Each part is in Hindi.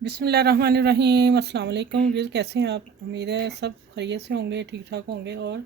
बिस्मिल्लाहिर्रहमानिर्रहीम अस्सलाम वालेकुम। व्यूज़ कैसे हैं आप? उम्मीद है सब खैरियत से होंगे, ठीक ठाक होंगे। और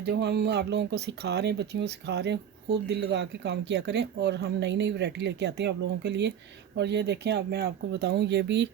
जो हम आप लोगों को सिखा रहे हैं, बच्चियों को सिखा रहे हैं, खूब दिल लगा के काम किया करें। और हम नई नई वैरायटी लेके आते हैं आप लोगों के लिए। और ये देखें, अब मैं आपको बताऊं, ये भी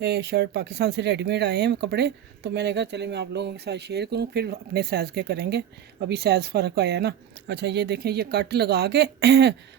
शर्ट पाकिस्तान से रेडीमेड आए हैं कपड़े। तो मैंने कहा चले मैं आप लोगों के साथ शेयर करूं, फिर अपने साइज़ के करेंगे। अभी साइज़ फ़र्क आया ना। अच्छा, ये देखें, ये कट लगा के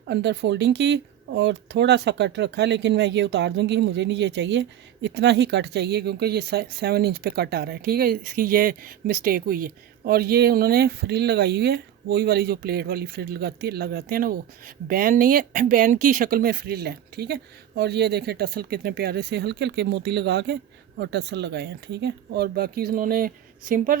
अंदर फोल्डिंग की और थोड़ा सा कट रखा है, लेकिन मैं ये उतार दूंगी, मुझे नहीं ये चाहिए। इतना ही कट चाहिए क्योंकि ये 7 इंच पे कट आ रहा है। ठीक है, इसकी ये मिस्टेक हुई है। और ये उन्होंने फ्रिल लगाई हुई है, वही वाली जो प्लेट वाली फ्रिल लगाते हैं ना, वो बैन नहीं है, बैन की शक्ल में फ्रिल है। ठीक है। और ये देखें टसल कितने प्यारे से हल्के हल्के मोती लगा के और टसल लगाए हैं। ठीक है। और बाकी उन्होंने सिंपल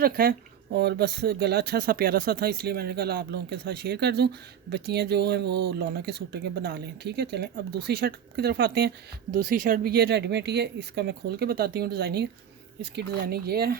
रखा है। और बस गला अच्छा सा प्यारा सा था, इसलिए मैंने कहा आप लोगों के साथ शेयर कर दूं। बच्चियाँ जो हैं वो लौना के सूटे के बना लें। ठीक है, चलें अब दूसरी शर्ट की तरफ आते हैं। दूसरी शर्ट भी ये रेडीमेड ही है। इसका मैं खोल के बताती हूँ डिज़ाइनिंग। इसकी डिज़ाइनिंग ये है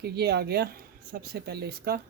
कि ये आ गया सबसे पहले इसका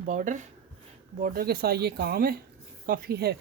बॉर्डर। बॉर्डर के साथ ये काम है, काफ़ी है।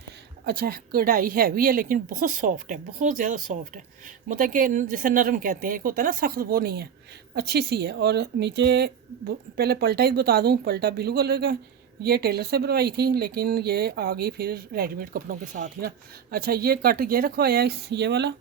अच्छा, कढ़ाई हैवी है लेकिन बहुत सॉफ्ट है, बहुत ज़्यादा सॉफ्ट है। मतलब कि जैसे नरम कहते हैं, एक होता है ना सख्त, वो नहीं है, अच्छी सी है। और नीचे पहले पल्टा ही बता दूं, पल्टा ब्लू कलर का। ये टेलर से बनवाई थी, लेकिन ये आ गई फिर रेडीमेड कपड़ों के साथ ही ना। अच्छा, ये कट ये रखवाया इस ये वाला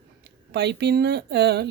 पाइपिंग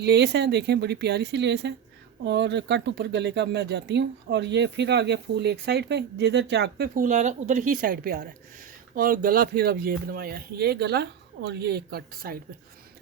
लेस है, देखें बड़ी प्यारी सी लेस है। और कट ऊपर गले का मैं जाती हूँ। और ये फिर आ गया फूल एक साइड पे, जिधर चाक पे फूल आ रहा है उधर ही साइड पे आ रहा है। और गला फिर अब ये बनवाया है, ये गला और ये एक कट साइड पे।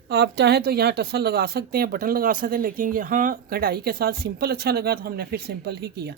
आप चाहें तो यहाँ टसल लगा सकते हैं, बटन लगा सकते हैं, लेकिन यहाँ कढ़ाई के साथ सिंपल अच्छा लगा तो हमने फिर सिंपल ही किया।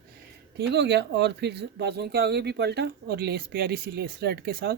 ठीक हो गया। और फिर बाजुओं के आगे भी पलटा और लेस, प्यारी सी लेस रेड के साथ,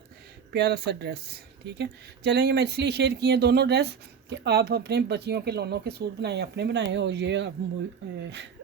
प्यारा सा ड्रेस। ठीक है, चलेंगे। मैं इसलिए शेयर किए दोनों ड्रेस कि आप अपने बच्चियों के लोनों के सूट बनाएं, अपने बनाएं। और ये आप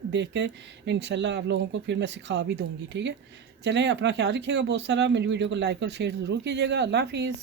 देख के इंशाल्लाह आप लोगों को फिर मैं सिखा भी दूँगी। ठीक है, चलें, अपना ख्याल रखिएगा बहुत सारा। मेरी वीडियो को लाइक और शेयर ज़रूर कीजिएगा। अल्लाह हाफिज़।